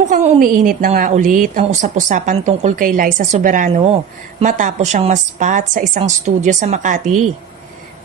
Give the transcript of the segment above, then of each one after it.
Mukhang umiinit na nga ulit ang usap-usapan tungkol kay Liza Soberano matapos siyang maspat sa isang studio sa Makati.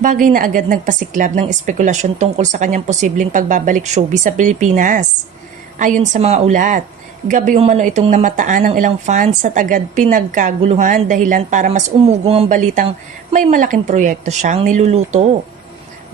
Bagay na agad nagpasiklab ng espekulasyon tungkol sa kanyang posibleng pagbabalik showbiz sa Pilipinas. Ayon sa mga ulat, gabi umano itong namataan ng ilang fans at agad pinagkaguluhan dahilan para mas umugong ang balitang may malaking proyekto siyang niluluto.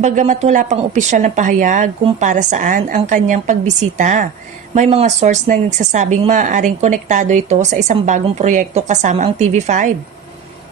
Bagamat wala pang opisyal na pahayag kung para saan ang kanyang pagbisita, may mga source na nagsasabing maaaring konektado ito sa isang bagong proyekto kasama ang TV5.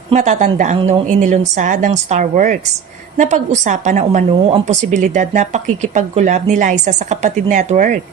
Matatanda ang noong inilunsad ng Starworks na pag-usapan na umano ang posibilidad na pakikipag-collab ni Liza sa Kapatid Network.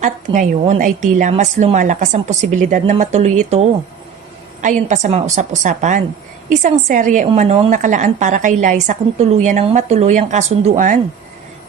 At ngayon ay tila mas lumalakas ang posibilidad na matuloy ito. Ayon pa sa mga usap-usapan, isang serye umano ang nakalaan para kay Liza kung tuluyan ng matuloy ang kasunduan.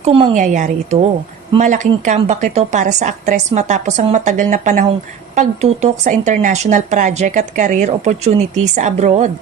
Kung mangyayari ito, malaking comeback ito para sa aktres matapos ang matagal na panahong pagtutok sa international project at career opportunity sa abroad.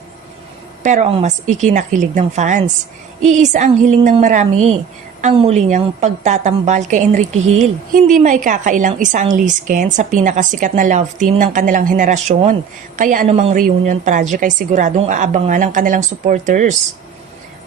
Pero ang mas ikinakilig ng fans, iisa ang hiling ng marami, ang muli niyang pagtatambal kay Enrique Hill. Hindi maikakailang isa ang lisken sa pinakasikat na love team ng kanilang henerasyon, kaya anumang reunion project ay siguradong aabangan ng kanilang supporters.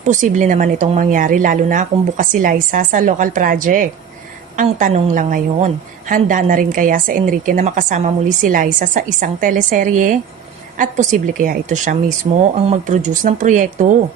Posible naman itong mangyari lalo na kung bukas si Liza sa local project. Ang tanong lang ngayon, handa na rin kaya sa Enrique na makasama muli si Liza sa isang teleserye? At posible kaya ito siya mismo ang mag-produce ng proyekto?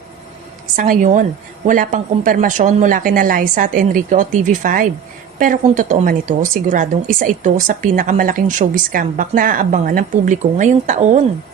Sa ngayon, wala pang kumpirmasyon mula kina Liza at Enrique o TV5. Pero kung totoo man ito, siguradong isa ito sa pinakamalaking showbiz comeback na aabangan ng publiko ngayong taon.